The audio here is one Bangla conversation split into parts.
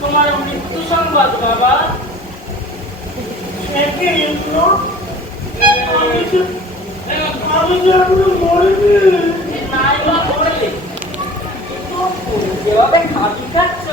তোমার মৃত্যু সংবাদ বাবা। আমি যে এখনো মরিনি। নাই বা মরলে যেভাবে খাবি খাচ্ছ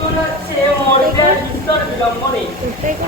মনে হচ্ছে মরবে আর বিস্তর বিলম্ব নেই।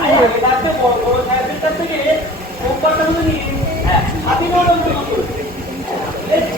আগে থাকবে বড় বড় সাহেবের কাছ থেকে কথা বলে নিয়ে হাতি অবলম্বন করবে।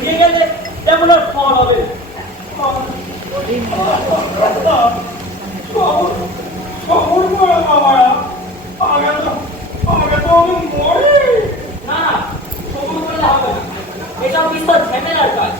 দিয়ে গেলে যেমন আর ফল হবে। খবর করে বাবারা আগে তো আমি মরি না। খবর করলে হবে না, এটা বিস্তর ঝামেলার কাজ।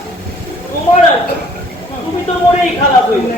তোমার তুমি তো মরেই খারাপ হইবে।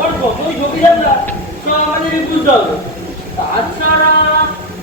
ওই জমিদাররা সব আমাদেরই বুঝতে হবে। তাছাড়া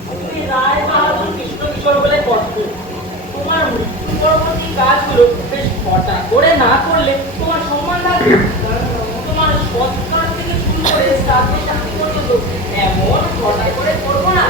তুমি রায় বাহাদুর কৃষ্ণ কিশোর বলে কষ্ট, তোমার মৃত্যু পরবর্তী কাজগুলো বেশ ঘটা করে না করলে তোমার সম্মান থাকবে। তোমার সৎকার থেকে শুরু করে শ্রাদ্ধে শান্তি পর্যন্ত এমন ঘটা করে করবো না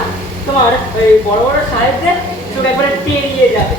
তোমার ওই বড় বড় সাহেবদের চোখ একবারে টেরিয়ে যাবে।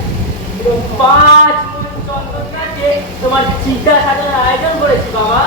এবং 5 মণ চন্দন কাছে তোমার চিতা সাজানোর আয়োজন করেছি বাবা।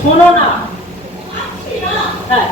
শোনো না, হ্যাঁ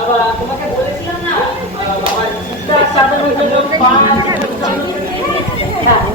আবার তোমাকে বলেছিলাম না বাবার চিন্তার সাথে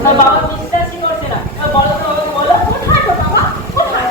বাবা বিশ্বাসই করছে না। বলো তো বাবা, বলো কোথায় গো বাবা, কোথায়?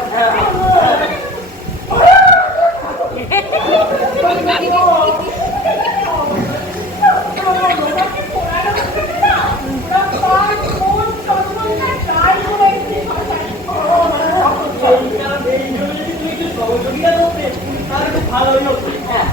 সহযোগিতা করতে তাহলে খুব ভালোই হতো। হ্যাঁ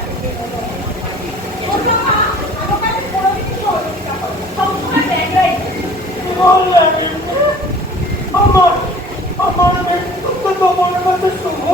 আমার মৃত্যুকে তোমার কাছে শুভ।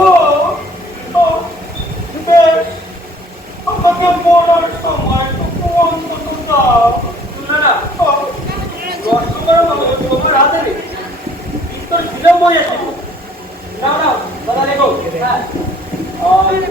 বেশ, আমাকে মরার সময় অন্তত দাও। না তোমার হাতে তোর বিলম্ব হয়েছে। না না দাদা দেখো, হ্যাঁ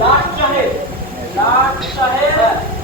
লাট সাহেব, লাট সাহেব,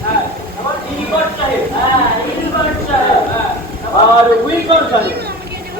হ্যাঁ আমার ইলবার্ট সাহেব, হ্যাঁ ইলবার্ট সাহেব, হ্যাঁ আর উইলসন সাহেব,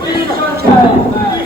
উইলসন সাহেব।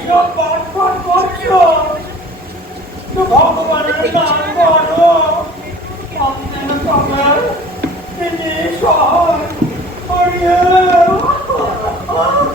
সব পাঠ করছো তো ভগবানের নাম করো।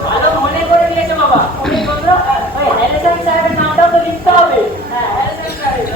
ভালো মনে করে দিয়েছে বাবা। ওই হ্যারিসন সাহেবের নামটাও তো লিখতে হবে। হ্যাঁ হ্যারিসন সাহেব,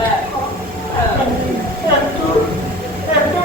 একটু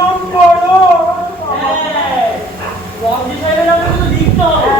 নাম করো। হ্যাঁ রমজি সাহেবের নামটা তো লিখতে হবে।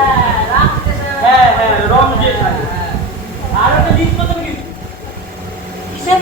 হ্যাঁ হ্যাঁ রমজি সাহেব। আর একটা লিখতে তো কি কিসের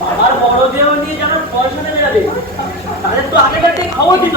বাবার বড় দেহ নিয়ে যেন পয়সা নেমে যাবে, তাদের তো আগেকার থেকে খবর দিত।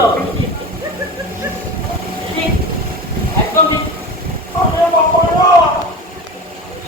একদম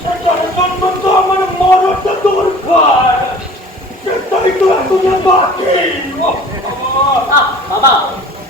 সেটার জন্য তো আমার মরণটা দরকার, সেটাই তো এখন বাকি। বাবা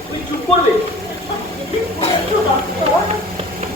তুই চুপ করবে?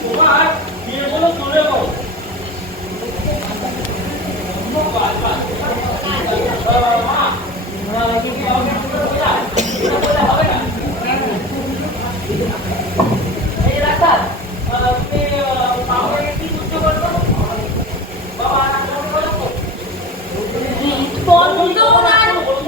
তোমার বিয়ে বলো চলে যাবো।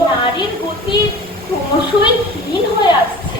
নারীর গতি ক্রমশই ক্ষীণ হয়ে আসছে।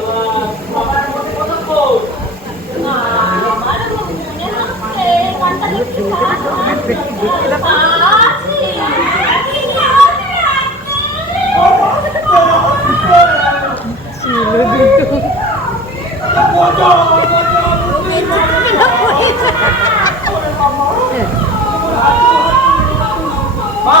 মা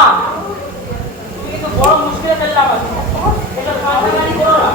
তুমি কিন্তু বড় মুশকিলে ফেললাম এটা কাটাকাটি করো না।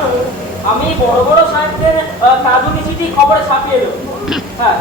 আমি বড় বড় সাহেবদের কাজুনি চিঠি খবরে ছাপিয়ে দেবো। হ্যাঁ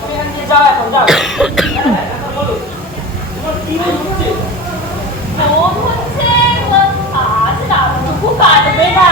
তুমি এখান থেকে যাও, এখন যাও। এখন বলো তোমার কি হচ্ছে? বোধ হচ্ছে আজ রাতটুকু কাটবে না।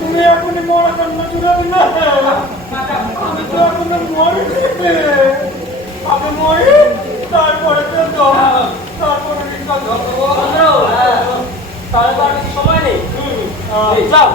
তুমি এখনই মরা জন্ম জুড়াবি না, আমি তো এখন মরে আমি মরি, তারপরে তো তারপরে তাহলে তো আর বেশি সময় নেই। যাও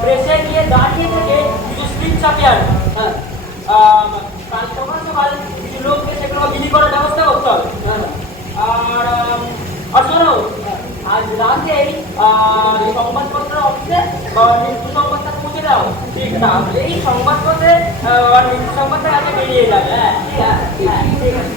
প্রেসে গিয়ে দাঁড়িয়ে থেকে কিছু স্লিপ চাপিয়ে আন। হ্যাঁ কাল সকাল সকাল কিছু লোককে সেগুলো বিলি করার ব্যবস্থা করতে হবে। আর শোনো, আজ রাতেই সংবাদপত্র অফিসে মৃত্যু সংবাদটা পৌঁছে দাও। ঠিক তাহলে এই সংবাদপত্রে মৃত্যু সংবাদটা আগে বেরিয়ে যাবে। হ্যাঁ ঠিক আছে।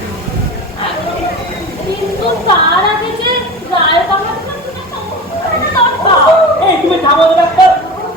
কিন্তু তার আগে যে গায়ক আমার দরকার। এই তুমি থামো ডাক্তার,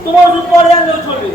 তোমার ওষুধ পরে আনলেও চলবে।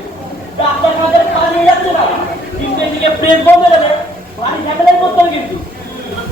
ডাক্তার আমাদের পালিয়ে যাচ্ছে না, কিন্তু এদিকে প্রেস বন্ধ হয়ে যাবে, ভারী ঝামেলায় করতে হবে কিন্তু।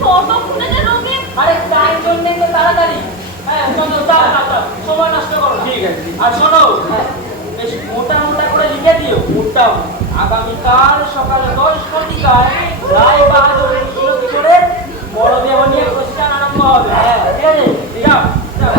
ততক্ষণে যে রোগী আরে তাই জন্যই তো তাড়াতাড়ি। হ্যাঁ চলো যাও ডাক্তার, সময় নষ্ট করো না। ঠিক আছে। আর শোনো, বেশ মোটা মোটা করে লিখে দিও। মোটা আগামীকাল সকাল 10:00 রায় বাহাদুরের উন্নতি করে বড় দেহ নিয়ে প্রস্থান আরম্ভ হবে। হ্যাঁ ঠিক আছে, যাও যাও।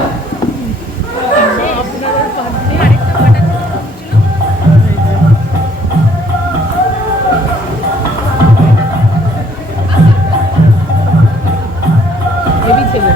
হেভি ছেলে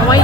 আমায়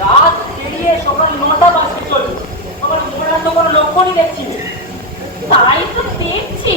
রাত পেরিয়ে সকাল 9টা বাজতে চলবে, আমার মোড়ার তো কোনো লক্ষণই দেখছি না। তাই তো দেখছি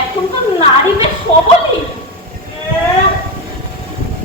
এখন তো নারী বেশ সবলই।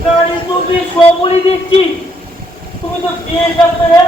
নারী তুমি সবলই দেখছি, তুমি তো বিয়ে ডাক্তারে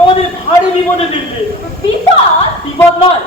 আমাদের ভারী বিপদে ফেলবে। বিপদ বিপদ নয়,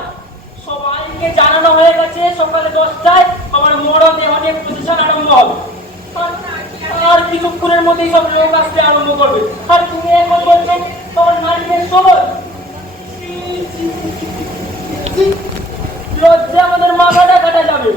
সবাইকে জানানো হয়ে গেছে সকালে 10টায় আমার মরা দেহ নিয়ে প্রসেশন আরম্ভ হবে। আর কিছুক্ষণের মধ্যেই সব লোক আসতে আরম্ভ করবে, আর তুমি এখন বলছো তোমার নারীদের সবল। লজ্জা আমাদের মাথাটা কাটা যাবে।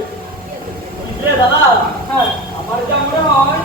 দাদা হ্যাঁ আমার যা মনে হয়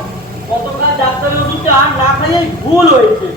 গতকাল ডাক্তারের ওষুধটা না খাইয়েই ভুল হয়েছে।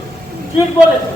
ঠিক বলেছে,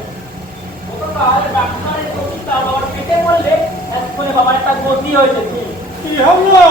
গতকাল ডাক্তারের ওষুধটা বাবার পেটে পড়লে এক্ষুনি বাবার একটা গতি হয়েছে। কি হলো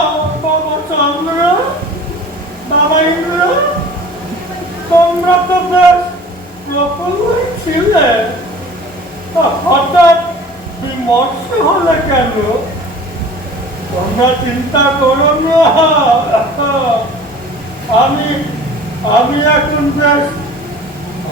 বাবা চন্দ্র, বাবা ইন্দ্র, তোমরা তো বেশ প্রফুল্লই ছিলে, হঠাৎ বিমর্ষ হলে কেন? তোমরা চিন্তা করো না, আমি আমি এখন বেশ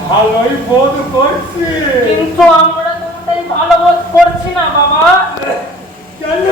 ভালোই বোধ করছি। কিন্তু আমরা কোনটাই ভালো বোধ করছি না বাবা। কেন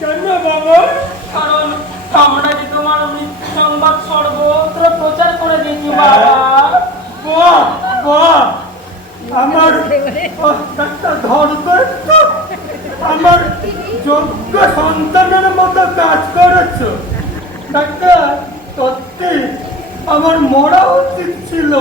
কেন বাবা? কারণ আমরা যে তোমার মৃত্যু সংবাদ সর্বত্র প্রচার করে দিয়েছি বাবা। বাহ বাহ, আমার একটা ধর্ম একটু আমার যোগ্য সন্তানের মতো কাজ করেছ ডাক্তার। সত্যি আমার মরা উচিত ছিল।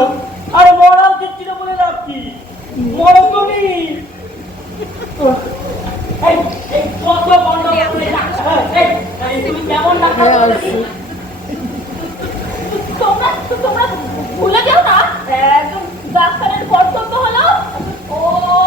আর মরা উচিত ছিল বলে লাভ কি? মরো তুমি। এই কত বন্ধ করে ডাক্তার, এই তুমি কেমন ডাক্তার বলেছি? তোমরা তোমরা ভুলে যাও না, একদম ডাক্তারের কর্তব্য হলো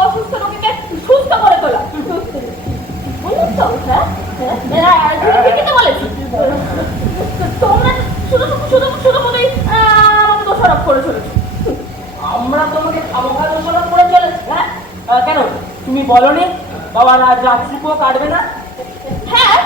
অসুস্থ রোগীকে সুস্থ করে তোলা। বুঝেছ? হ্যাঁ ঠিকই তো বলেছি। তোমরা শুধু শুধু শুধু বলেই আমাকে দোষারোপ করে চলেছো। আমরা তোমাকে খামোখা দোষারোপ করে চলেছি? হ্যাঁ, কেন তুমি বলনি বাবার আজ রাত্রিপুও কাটবে না? হ্যাঁ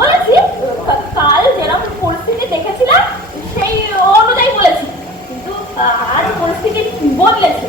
বলেছি, কাল যেরকম পরিস্থিতি দেখেছিলাম সেই অনুযায়ী বলেছি, কিন্তু আজ পরিস্থিতি বদলেছে।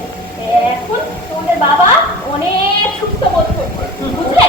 এখন তোমাদের বাবা অনেক সুস্থ বোধ করছে, বুঝলে?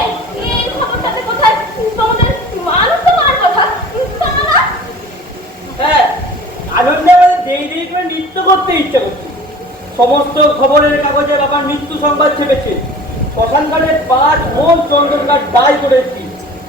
এই খবরটাতে কোথায় তোমাদের মানুষ তো মার কথা তা না। হ্যাঁ, আনন্দে আমাদের দেই দেই করে নৃত্য করতে ইচ্ছে করছে। সমস্ত খবরের কাগজে বাবার মৃত্যু সংবাদ ছেপেছে। শ্মশানঘাটের 5 মন চন্দন কাঠ দায় করেছি।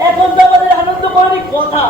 এখন তো আমাদের আনন্দ করারই কথা।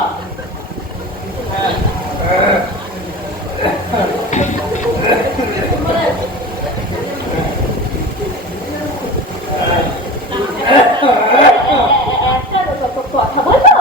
একটা কথা বলবো?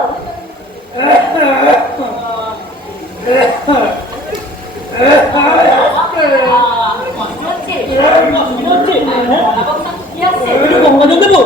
দেবো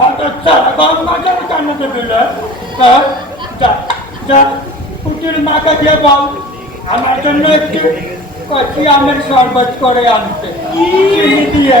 হঠাৎ চারা গঙ্গা জল কান্নাতে দিলে যা যা পুটির মাকে দিয়ে বল আমার জন্য একটু কচি আমের শরবত করে আনতে চিনি দিয়ে।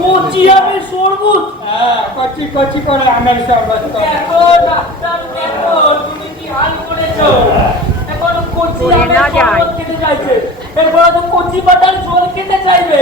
কচি আমের শরবত? হ্যাঁ, কচি কচি করে আমের শরবত করে। দেখো ডাক্তার, দেখো তুমি কি হাল করেছো। এখন কচি আমের শরবত খেতে চাইছে, এরপর তো কচি পাতার ঝোল খেতে চাইবে।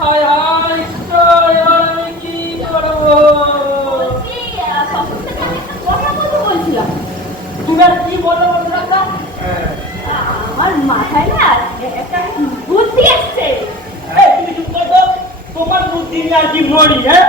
হায় হায় ঈশ্বর, এবার আমি কি করবো? বলছি, তখন থেকে আমি একটা কথা বলতে বলছিলাম। তুমি আর কি বলো ডাক্তার? আমার মাথায় না একটা বুদ্ধি এসছে। এই তুমি চুপ করো তো। তোমার বুদ্ধি নিয়ে আর কি মরি? হ্যাঁ,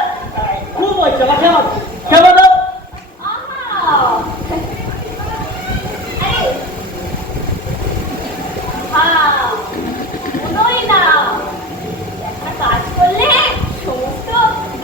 খুব হয়েছে মাথা খেলো তো। একটা কাজ করলে সমস্ত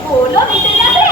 গোলও মিটে যাবে,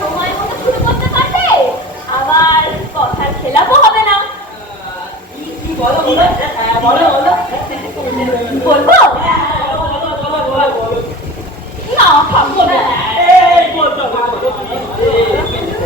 সময় মতো শুরু করতে পারবে, আবার কথার খেলাপও হবে না। কি বলো বলো? বলো বলো বলবো বলো। না, থাকবো না। এই বলতো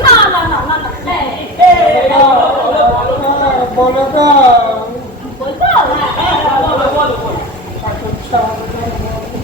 না না না না না, বলো তো বলবো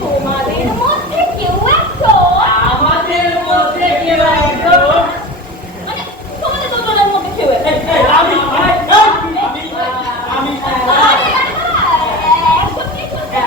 তোমাদের মধ্যে কেউ একজন, আমাদের মধ্যে কেউ একজন, মানে তোমাদের দুজনের মধ্যে কেউ একজন, আমি আরে, একদম ঠিক বলছো।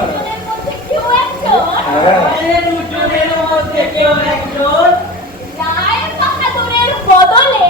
দুজনের মধ্যে কেউ একজন আমাদের দুজনের মধ্যে কেউ একজন রায় বাহাদুরের বদলে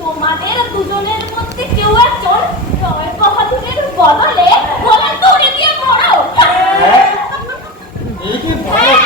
তোমাদের দুজনের মধ্যে কেউ একজন রায় বাহাদুরের বদলে গলা দড়ি দিয়ে মরো। এই কি হ্যাঁ।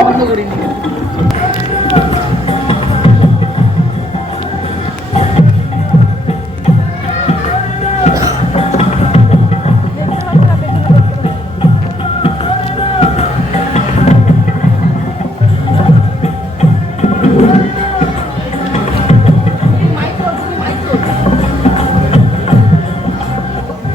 বন্ধ করে নিয়ে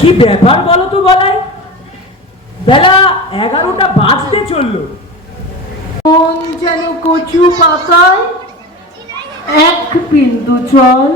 কি ব্যাপার বলো তো বলাই, বেলা 11টা বাজতে চললো। কোন যেন কচু পাতায় এক বিন্দু জল,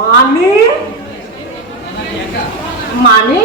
মানে মানে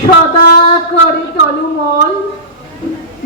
সদা করে টলমল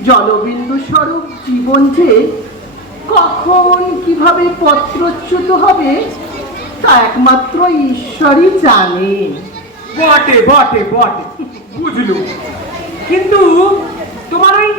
জলবিন্দু স্বরূপ জীবন যে কখন কিভাবে পত্রচ্যুত হবে তা একমাত্র ঈশ্বরই জানে। বটে বটে বটে, বুঝলু, কিন্তু তোমার ওই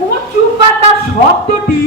কচু পাতা শব্দটি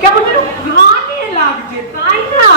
কেমন যেন কানে লাগছে, তাই না?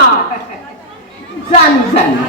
জানি জানি,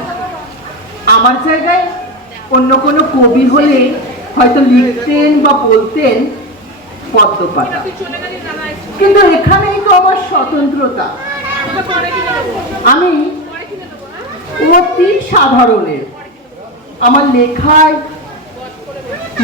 আমার জায়গায় অন্য কোনো কবি হলে হয়তো লিখতেন বা বলতেন, পদ্মপাতা। কিন্তু এখানেই তো আমার স্বতন্ত্রতা। আমি অতি সাধারণের, আমার লেখায়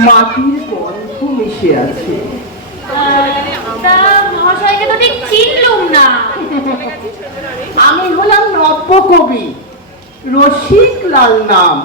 মাটির গন্ধ মিশে আছে। মহাশয়কে তো ঠিক চিনলুম না। আমি হলাম নব্য কবি রসিক লাল নাম।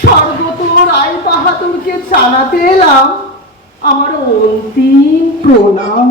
স্বর্গত রায় বাহাদুরকে জানাতে এলাম আমার অন্তিম প্রণাম।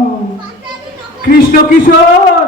কৃষ্ণ কিশোর,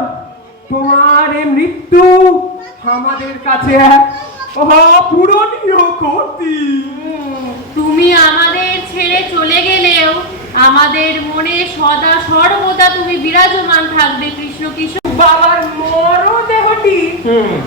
তোমার এই মৃত্যু আমাদের কাছে এক অপূরণীয় ক্ষতি। তুমি আমাদের ছেড়ে চলে গেলেও আমাদের মনে সদা সর্বদা তুমি বিরাজমান থাকবে কৃষ্ণ কিশোর। বাবার মরদেহটি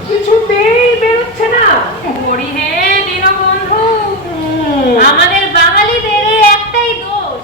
কিছুতেই বেরোচ্ছে না। হরি হে দীনবন্ধু, আমাদের বাঙালিদের একটাই দোষ,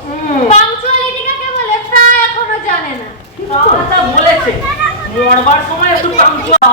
পাংচুয়ালিটি কাকে বলে তা এখনো জানে না। কথা বলেছে, মরবার সময় একটু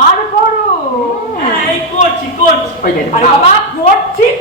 আর করো। এই করছি করছি। আরে বাবা,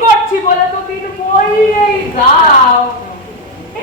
করছি বলে তো দিন বইয়েই যাও।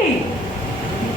এই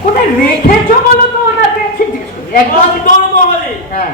কোথায় রেখেছো বলো তো ওনাকে? একদম মহলে হ্যাঁ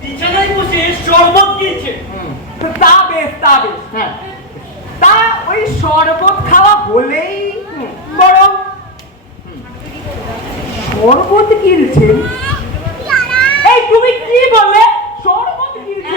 বিছানায় বসে শরবত দিয়েছে। তা বেশ হ্যাঁ, তা ওই শরবত খাওয়া হলেই বরং শরবত গিলছে। এই তুমি কি বললে? শরবত গিলছে?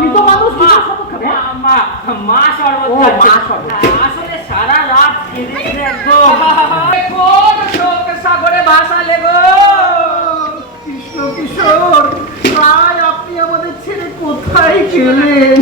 মৃত মানুষ মৃত শরবত খাবে? মা শরবত ও, খাচ্ছে। মা শরবত। আসলে সারা রাত কেঁদেছে একদম। কোন শোক সাগরে ভাসালে গো? কৃষ্ণ কিশোর, প্রায় আপনি আমাদের ছেড়ে কোথায় গেলেন?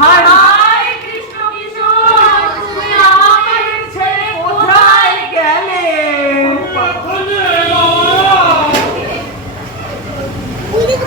হায় হায়। হায় কৃষ্ণ কিশোর, তুমি আমাদের ছেড়ে কোথায় গেলে?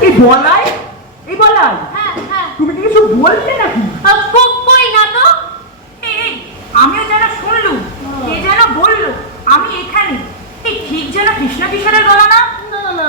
এই বলাই হ্যাঁ হ্যাঁ, তুমি কি কিছু বললে নাকি? কই না তো। আমিও যেন শুনলুম, কে যেন বললো আমি এখানে। এই ঠিক যেন কৃষ্ণ কিশোরের গলা না? না না না,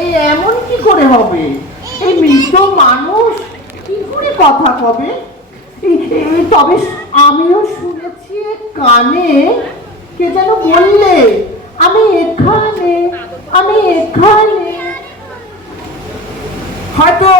এই এমন কি করে হবে? এই মৃত মানুষ কি করে কথা কবে? তবে আমিও শুনেছি কানে কে যেন বললে আমি এখানে। হয়তো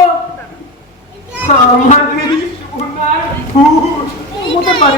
আমাদের সোনার ভূত। হতে পারে।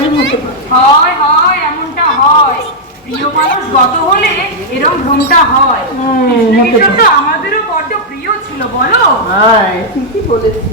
হয় এমনটা হয়। প্রিয় মানুষ গত হলে এরকম ভ্রমটা হয়। কৃষ্ণ কিশোর তো আমাদেরও বড্ড প্রিয় ছিল বলো। হ্যাঁ ঠিকই বলেছি।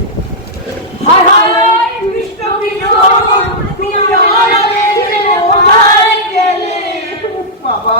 হায় হায় কৃষ্ণ কিশোর, তুমি আমাদের ছেড়ে কোথায় গেলে? বাবা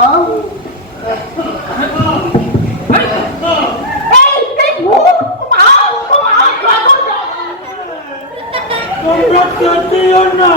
তোমরা কেঁদিও না।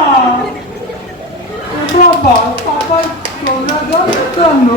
বাবা সবাই চলে গেল কেন?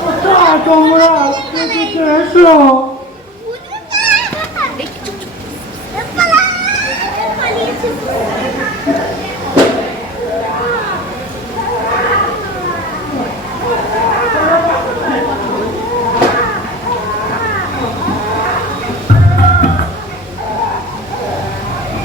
কোথায় তোমরা? এদিকে এসো।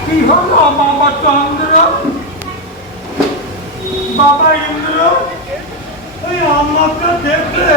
কি হলো বাবা চন্দ্র, বাবা ইন্দ্র? এই আমাকে দেখে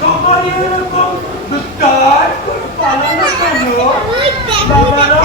সবাই এরকম বিস্তার করে পালানো কেন? বাবারা